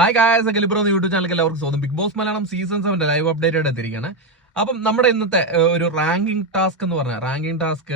Hi guys, ഗലിബ്രോ YouTube ചാനലിലേക്ക് എല്ലാവർക്കും സ്വാഗതം. Big boss Malayalam season 7 live updated എത്തിയിരിക്കുകയാണ്. അപ്പം നമ്മുടെ ഇന്നത്തെ ഒരു റാങ്കിങ് ടാസ്ക് എന്ന് പറഞ്ഞാൽ റാങ്കിങ് ടാസ്ക്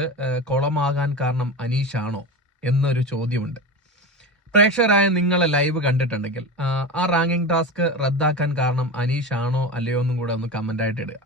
കുളമാകാൻ കാരണം അനീഷ് ആണോ എന്നൊരു ചോദ്യമുണ്ട്. പ്രേക്ഷകരായ നിങ്ങൾ ലൈവ് കണ്ടിട്ടുണ്ടെങ്കിൽ ആ റാങ്കിങ് ടാസ്ക് റദ്ദാക്കാൻ കാരണം അനീഷ് ആണോ അല്ലയോ എന്നും കൂടെ ഒന്ന് കമന്റ് ആയിട്ട് ഇടുക.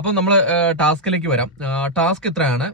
അപ്പം നമ്മൾ ടാസ്കിലേക്ക് വരാം. ടാസ്ക് ഇത്രയാണ്.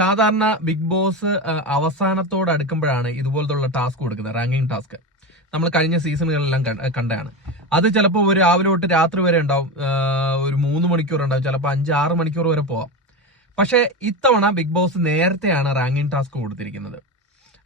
സാധാരണ ബിഗ് ബോസ് അവസാനത്തോട് അടുക്കുമ്പോഴാണ് ഇതുപോലത്തുള്ള ടാസ്ക് കൊടുക്കുന്നത്. റാങ്കിങ് ടാസ്ക് നമ്മൾ കഴിഞ്ഞ സീസണുകളിലെല്ലാം കണ്ടതാണ്. അത് ചിലപ്പോൾ ഒരു രാവിലെ തൊട്ട് രാത്രി വരെ ഉണ്ടാവും, ഒരു 3 മണിക്കൂർ ഉണ്ടാവും, ചിലപ്പോൾ 5-6 മണിക്കൂർ വരെ പോവാം. പക്ഷെ ഇത്തവണ ബിഗ് ബോസ് നേരത്തെയാണ് റാങ്കിങ് ടാസ്ക് കൊടുത്തിരിക്കുന്നത്.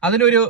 അതിനൊരു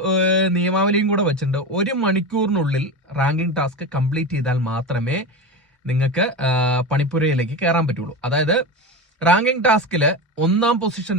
നിയമാവലിയും കൂടെ വെച്ചിട്ടുണ്ട്. 1 മണിക്കൂറിനുള്ളിൽ റാങ്കിങ് ടാസ്ക് കംപ്ലീറ്റ് ചെയ്താൽ മാത്രമേ നിങ്ങൾക്ക് പണിപ്പുരയിലേക്ക് കയറാൻ പറ്റുള്ളൂ. അതായത് റാങ്കിങ് ടാസ്കില് ഒന്നാം പൊസിഷൻ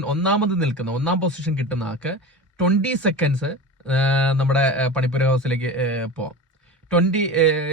കിട്ടുന്ന ആൾക്ക് 20 സെക്കൻഡ്സ് നമ്മുടെ പണിപ്പുര ഹൗസിലേക്ക് പോവാം. 20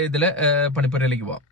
ഇതില് പണിപ്പുരയിലേക്ക് പോവാം.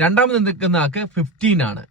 രണ്ടാമത് നിൽക്കുന്ന ആൾക്ക് 15 ആണ്.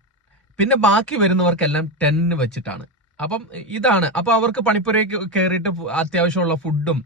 പിന്നെ ബാക്കി വരുന്നവർക്കെല്ലാം 10 വെച്ചിട്ടാണ്. അപ്പം ഇതാണ്. അപ്പൊ അവർക്ക് പണിപ്പുരയ്ക്ക് കയറിയിട്ട് അത്യാവശ്യമുള്ള ഫുഡും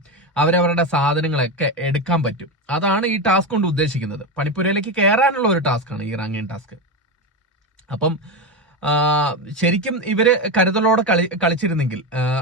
അവരവരുടെ സാധനങ്ങളൊക്കെ എടുക്കാൻ പറ്റും. അതാണ് ഈ ടാസ്ക് കൊണ്ട് ഉദ്ദേശിക്കുന്നത്. പണിപ്പുരയിലേക്ക് കയറാനുള്ള ഒരു ടാസ്ക്കാണ് ഈ റാങ്കിങ് ടാസ്ക്. അപ്പം ശരിക്കും ഇവര് കരുതലോടെ കളിച്ചിരുന്നെങ്കിൽ,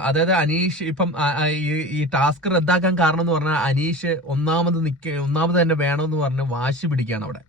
അതായത് അനീഷ് ഇപ്പം ഈ ടാസ്ക് റദ്ദാക്കാൻ കാരണം എന്ന് പറഞ്ഞാൽ അനീഷ് ഒന്നാമത് തന്നെ വേണമെന്ന് പറഞ്ഞ് വാശി പിടിക്കുകയാണ് അവിടെ.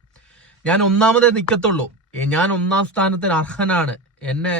ഞാൻ ഒന്നാമതേ നിൽക്കത്തുള്ളൂ, ഞാൻ 1-ാം സ്ഥാനത്തിന് അർഹനാണ്, എന്നെ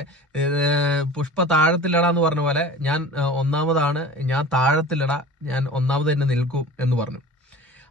പുഷ്പ താഴത്തിലിടാന്ന് പറഞ്ഞ പോലെ ഞാൻ ഒന്നാമതാണ്, ഞാൻ താഴത്തിലിട, ഞാൻ ഒന്നാമത് തന്നെ നിൽക്കും എന്ന് പറഞ്ഞു.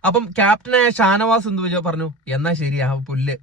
അപ്പം ക്യാപ്റ്റനായ ഷാനവാസ് എന്ത് പറഞ്ഞു, എന്നാ ശരി, ആ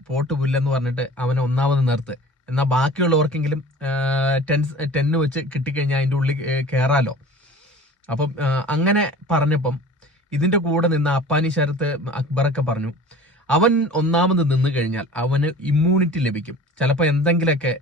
പോട്ട് പുല്ലെന്ന് പറഞ്ഞിട്ട് അവനെ ഒന്നാമത് നിർത്ത്, എന്നാൽ ബാക്കിയുള്ളവർക്കെങ്കിലും 10 വെച്ച് കിട്ടിക്കഴിഞ്ഞാൽ അതിൻ്റെ ഉള്ളിൽ കയറാലോ. അപ്പം അങ്ങനെ പറഞ്ഞപ്പം ഇതിന്റെ കൂടെ നിന്ന് അപ്പാനി ശരത്ത് അക്ബറൊക്കെ പറഞ്ഞു, അവൻ ഒന്നാമത് നിന്ന് കഴിഞ്ഞാൽ അവന് ഇമ്മ്യൂണിറ്റി ലഭിക്കും, ചിലപ്പോൾ എന്തെങ്കിലുമൊക്കെ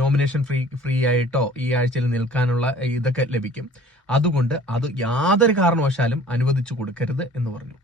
നോമിനേഷൻ ഫ്രീ ആയിട്ടോ ഈ ആഴ്ചയിൽ നിൽക്കാനുള്ള ഇതൊക്കെ ലഭിക്കും, അതുകൊണ്ട് അത് യാതൊരു കാരണവശാലും അനുവദിച്ചു കൊടുക്കരുത് എന്ന് പറഞ്ഞു.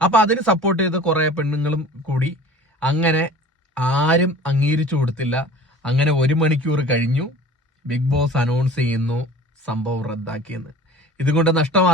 അപ്പൊ അതിന് സപ്പോർട്ട് ചെയ്ത് കുറെ പെണ്ണുങ്ങളും കൂടി അങ്ങനെ ആരും അംഗീകരിച്ചു കൊടുത്തില്ല. അങ്ങനെ 1 മണിക്കൂർ കഴിഞ്ഞു, ബിഗ് ബോസ് അനൗൺസ് ചെയ്യുന്നു സംഭവം റദ്ദാക്കിയെന്ന്. ഇതുകൊണ്ട് നഷ്ടം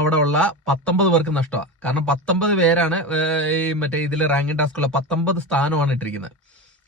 അവിടെ ഉള്ള 19 പേർക്ക് നഷ്ടമാണ്. കാരണം 19 പേരാണ് ഈ മറ്റേ ഇതിൽ റാങ്കിങ് ടാസ്കുള്ള 19 സ്ഥാനമാണ് ഇട്ടിരിക്കുന്നത്.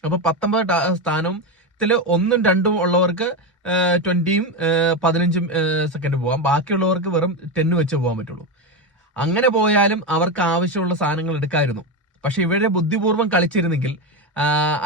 അപ്പൊ 19 സ്ഥാനത്തിൽ 1ഉം 2ഉം ഉള്ളവർക്ക് 20ഉം 15ഉം സെക്കൻഡ് പോവാം, ബാക്കിയുള്ളവർക്ക് വെറും 10 വെച്ച് പോകാൻ പറ്റുള്ളൂ. അങ്ങനെ പോയാലും അവർക്ക് ആവശ്യമുള്ള സാധനങ്ങൾ എടുക്കാമായിരുന്നു. പക്ഷെ ഇവരെ ബുദ്ധിപൂർവ്വം കളിച്ചിരുന്നെങ്കിൽ,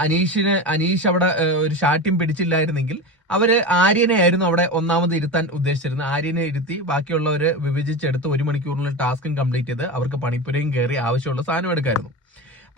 അനീഷ് അവിടെ ഒരു ശാഠ്യം പിടിച്ചില്ലായിരുന്നെങ്കിൽ അവര് ആര്യനെ ആയിരുന്നു അവിടെ ഒന്നാമത് ഇരുത്താൻ ഉദ്ദേശിച്ചിരുന്നത്. ആര്യനെ ഇരുത്തി ബാക്കിയുള്ളവര് വിഭജിച്ചെടുത്ത് 1 മണിക്കൂറിനുള്ളിൽ ടാസ്കും കംപ്ലീറ്റ് ചെയ്ത് അവർക്ക് പണിപ്പുരയും കയറി ആവശ്യമുള്ള സാധനം എടുക്കായിരുന്നു.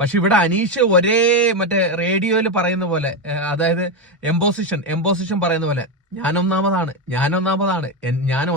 പക്ഷെ ഇവിടെ അനീഷ് ഒരേ മറ്റേ റേഡിയോയിൽ പറയുന്ന പോലെ, അതായത് എംപോസിഷൻ പറയുന്ന പോലെ, ഞാൻ ഒന്നാമതാണ്, ഞാൻ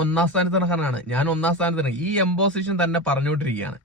1-ാം സ്ഥാനത്തിനാണ്, ഞാൻ 1-ാം സ്ഥാനത്തിന്, ഈ എംപോസിഷൻ തന്നെ പറഞ്ഞുകൊണ്ടിരിക്കുകയാണ്.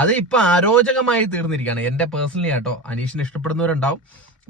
അത് ഇപ്പൊ അരോചകമായി തീർന്നിരിക്കുകയാണ്. എന്റെ പേഴ്സണലി ആട്ടോ, അനീഷിനെ ഇഷ്ടപ്പെടുന്നവരുണ്ടാവും.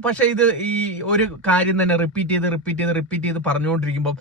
പക്ഷെ ഇത് ഈ ഒരു കാര്യം തന്നെ റിപ്പീറ്റ് ചെയ്ത് പറഞ്ഞുകൊണ്ടിരിക്കുമ്പോൾ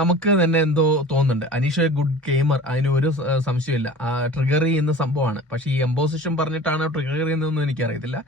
നമുക്ക് തന്നെ എന്തോ തോന്നുന്നുണ്ട്. അനീഷ് ഗുഡ് ഗെയിമർ, അതിന് ഒരു സംശയമില്ല, ട്രിഗർ ചെയ്യുന്ന സംഭവമാണ്. പക്ഷെ ഈ എംപോസിഷൻ പറഞ്ഞിട്ടാണോ ട്രിഗർ ചെയ്യുന്നതെന്ന് എനിക്കറിയത്തില്ല.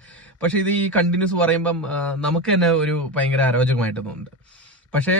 പക്ഷെ ഇത് ഈ കണ്ടിന്യൂസ് പറയുമ്പം നമുക്ക് തന്നെ ഒരു ഭയങ്കര അരോചകമായിട്ട് തോന്നുന്നുണ്ട്. പക്ഷെ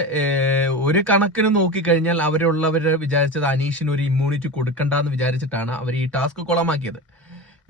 ഒരു കണക്കിന് നോക്കിക്കഴിഞ്ഞാൽ അവരുള്ളവര് വിചാരിച്ചത് അനീഷിന് ഒരു ഇമ്മ്യൂണിറ്റി കൊടുക്കണ്ടെന്ന് വിചാരിച്ചിട്ടാണ് അവർ ഈ ടാസ്ക് കുളമാക്കിയത്.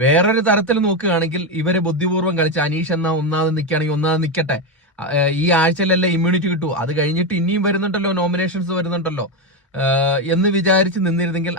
വേറൊരു തരത്തിൽ നോക്കുകയാണെങ്കിൽ ഇവരെ ബുദ്ധിപൂർവ്വം കളിച്ച് അനീഷ് എന്നാ ഒന്നാമത് നിൽക്കുകയാണെങ്കിൽ ഒന്നാമത് നിൽക്കട്ടെ, ഈ ആഴ്ചയിലല്ലേ ഇമ്മ്യൂണിറ്റി കിട്ടൂ, അത് കഴിഞ്ഞിട്ട് ഇനിയും വരുന്നുണ്ടല്ലോ, നോമിനേഷൻസ് വരുന്നുണ്ടല്ലോ എന്ന് വിചാരിച്ച് നിന്നിരുന്നെങ്കിൽ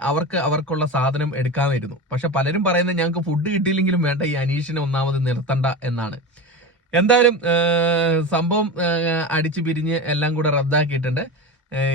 അവർക്കുള്ള സാധനം എടുക്കാമായിരുന്നു. പക്ഷെ പലരും പറയുന്നത് ഞങ്ങൾക്ക് ഫുഡ് കിട്ടിയില്ലെങ്കിലും വേണ്ട, ഈ അനീഷിനെ ഒന്നാമത് നിർത്തണ്ട എന്നാണ്. എന്തായാലും സംഭവം അടിച്ചു പിരിഞ്ഞ് എല്ലാം കൂടെ റദ്ദാക്കിയിട്ടുണ്ട്.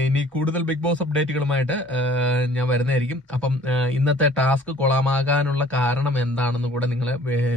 ഇനി കൂടുതൽ ബിഗ് ബോസ് അപ്ഡേറ്റുകളുമായിട്ട് ഞാൻ വരുന്നതായിരിക്കും. അപ്പം ഇന്നത്തെ ടാസ്ക് കൊളമാകാനുള്ള കാരണം എന്താണെന്ന് കൂടെ നിങ്ങൾ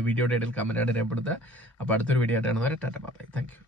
വീഡിയോയുടെ ഇടയിൽ കമന്റ് ആയിട്ട് രേഖപ്പെടുത്തുക. അപ്പൊ അടുത്തൊരു വീഡിയോ ആയിട്ടാണ് വരെ. Tata by, thank you.